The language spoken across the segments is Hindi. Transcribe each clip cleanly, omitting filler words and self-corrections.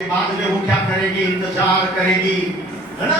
बाद में वो क्या करेगी, इंतजार करेगी, है ना।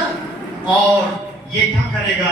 और ये क्या करेगा,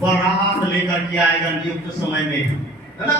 बारात लेकर के आएगा नियुक्त समय में, है ना।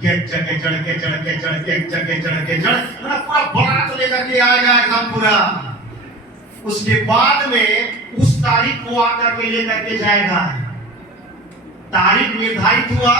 जगह चढ़ के पूरा बारात लेकर के आएगा एकदम पूरा। उसके बाद में उस तारीख को आकर के लेकर के जाएगा। तारीख निर्धारित हुआ,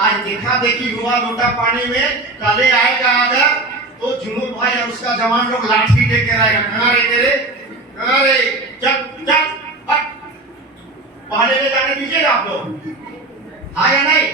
आज देखा देखी हुआ लोटा पानी में, कल आएगा अगर तो जुनून भाई और उसका जवान लोग लाठी लेके रहेगा। कहाँ रे तेरे, कहाँ रे, चल चल हट, पहले ले जाने दीजिएगा आप लोग, हाँ या नहीं?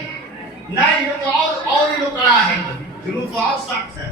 नहीं, ये तो और ही लोग कड़ा है, जुनून तो और सख्त है।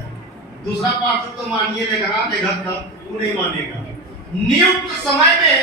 दूसरा पार्ट तो मानिए लेगा, हाँ लेगा तब वो नहीं मानेगा। नियुक्त समय में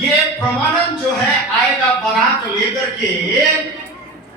ये प्रमाणन जो है आएगा बारात लेकर के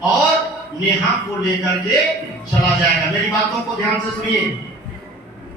और नेहा को लेकर के चला जाएगा। मेरी बातों को ध्यान से सुनिए।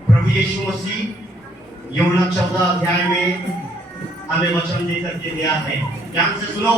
प्रभु यीशु मसीह यूहन्ना 14 अध्याय में हमें वचन देकर के गया है। ध्यान से सुनो,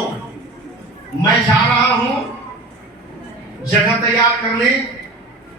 मैं जा रहा हूं जगह तैयार करने,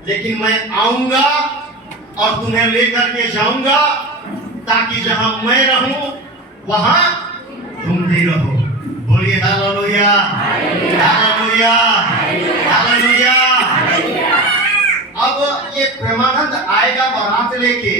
लेकिन मैं आऊंगा और तुम्हें लेकर के जाऊंगा, ताकि जहां मैं रहूं वहां तुम भी रहो। बोलिए हालेलुया, हालेलुया, हालेलुया। अब ये प्रेमानंद आएगा बारात लेके,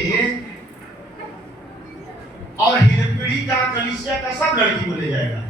और हिरपीढ़ी का, कलीसिया का सब लड़की को ले जाएगा।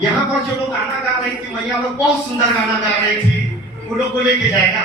यहाँ पर जो लोग गाना गा रही थी, मैया लोग बहुत सुंदर गाना गा रही थी, उन लोग को लेके जाएगा।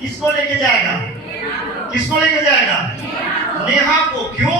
किसको लेके जाएगा, किसको लेके जाएगा? नेहा को। क्यों?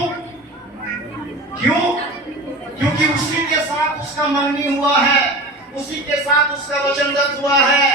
क्यों? क्योंकि उसी के साथ उसका मंगनी हुआ है, उसी के साथ उसका वचनदत्त हुआ है,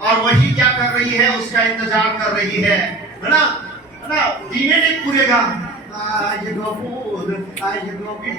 और वही क्या कर रही है, उसका इंतजार कर रही है ना, है ना। दीने नहीं पूरेगा, आज गोपूद, आज गोपी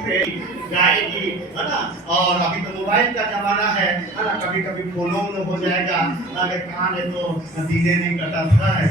गाएगी, है ना। और अभी तो मोबाइल का जमाना है ना, कभी कभी फोनो में हो जाएगा, अगर कान है तो दीने नहीं कटा है।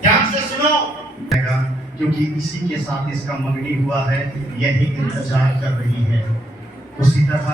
ध्यान से सुनो, क्योंकि इसी के साथ इसका मंगनी हुआ है, यही इंतजार कर रही है। उसी तरह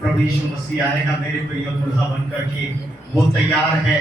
प्रभु यीशु मसीह आएगा मेरे प्रिय दुल्हा बनकर के। वो तैयार है,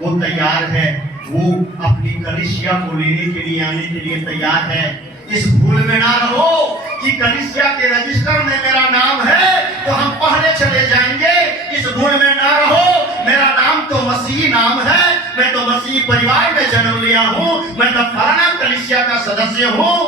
वो तैयार है, वो अपनी कलीसिया को लेने के लिए, आने के लिए तैयार है। इस भूल में ना रहो कि कलीसिया के रजिस्टर में मेरा नाम है तो हम पहले चले जाएंगे। इस भूल में ना रहो, मेरा नाम तो मसीह नाम है, मैं तो मसीह परिवार में जन्म लिया हूँ, मैं तो फलाना कलीसिया का सदस्य हूँ,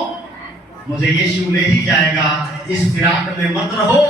मुझे यीशु ले ही जाएगा। इस फिराक में मत रहो,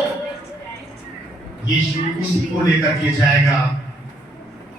यीशु उसी को लेकर के जाएगा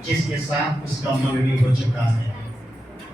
जिसके साथ उसका मंगनी हो चुका है,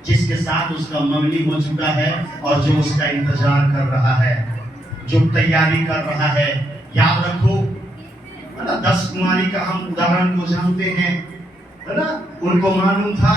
जिसके साथ उसका मंगनी हो चुका है, और जो उसका इंतजार कर रहा है, जो तैयारी कर रहा है। याद रखो, है ना, 10 कुमारी का हम उदाहरण को जानते हैं, है ना। उनको मालूम था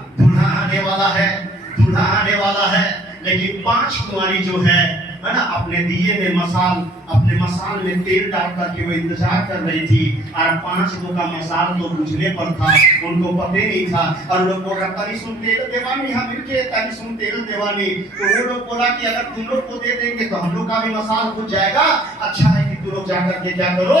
दूल्हा आने वाला है, दूल्हा आने वाला है, लेकिन 5 कुमारी जो है ना, अपने दिए में मसाल, अपने मसाल में तेल डाल करके वो इंतजार कर रही थी, और 5 लोग का मसाल तो बुझने पर था, उनको पता नहीं था। और लोग बोल रहा तनी सुन तेल देवानी, हम मिलके तनी सुन तेल देवानी। तो वो लोग बोला कि अगर तुम लोग को दे देंगे तो हम लोग का भी मसाल बुझ जाएगा, अच्छा है कि तुम लोग जाकर के क्या करो,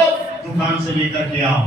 दुकान से लेकर के आओ।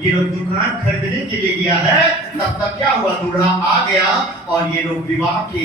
ये लोग दुकान खरीदने के लिए गया है, तब तक क्या हुआ, दूल्हा आ गया, और ये लोग विवाह के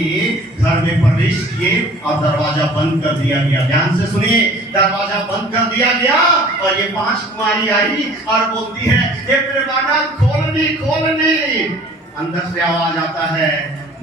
घर में प्रवेश किए और दरवाजा बंद कर दिया गया। ध्यान से सुनिए, दरवाजा बंद कर दिया गया, और ये 5 कुमारी आई और बोलती है, हे प्रेमाना खोलनी खोलनी। अंदर से आवाज आता है,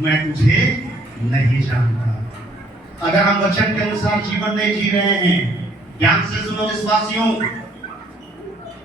मैं तुझे नहीं जानता। अगर हम वचन के अनुसार जीवन नहीं जी रहे हैं, ध्यान से सुनो विश्वासियों,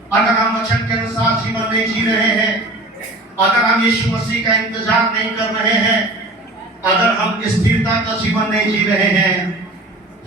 अगर हम वचन के अनुसार जीवन नहीं जी रहे हैं, अगर हम यीशु मसीह का इंतजार नहीं कर रहे हैं, अगर हम स्थिरता का जीवन नहीं जी रहे हैं,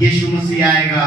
यीशु मसीह आएगा,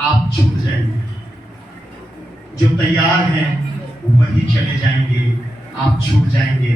आप छूट जाएंगे। जो तैयार हैं वही चले जाएंगे, आप छूट जाएंगे।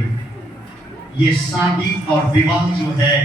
ये शादी और विवाह जो है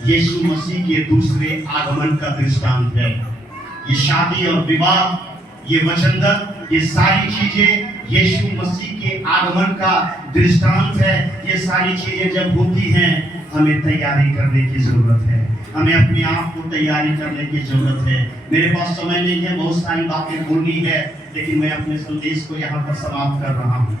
यीशु मसीह के दूसरे आगमन का दृष्टांत है। ये शादी और विवाह, ये वचनदत्त, ये सारी चीजें यीशु मसीह के आगमन का दृष्टांत है। ये सारी चीजें जब होती हैं, हमें तैयारी करने की जरूरत है, हमें अपने आप को तैयारी करने की जरूरत है। मेरे पास समय नहीं है, बहुत सारी बातें बोलनी है, लेकिन मैं अपने संदेश को यहाँ पर समाप्त कर रहा हूँ।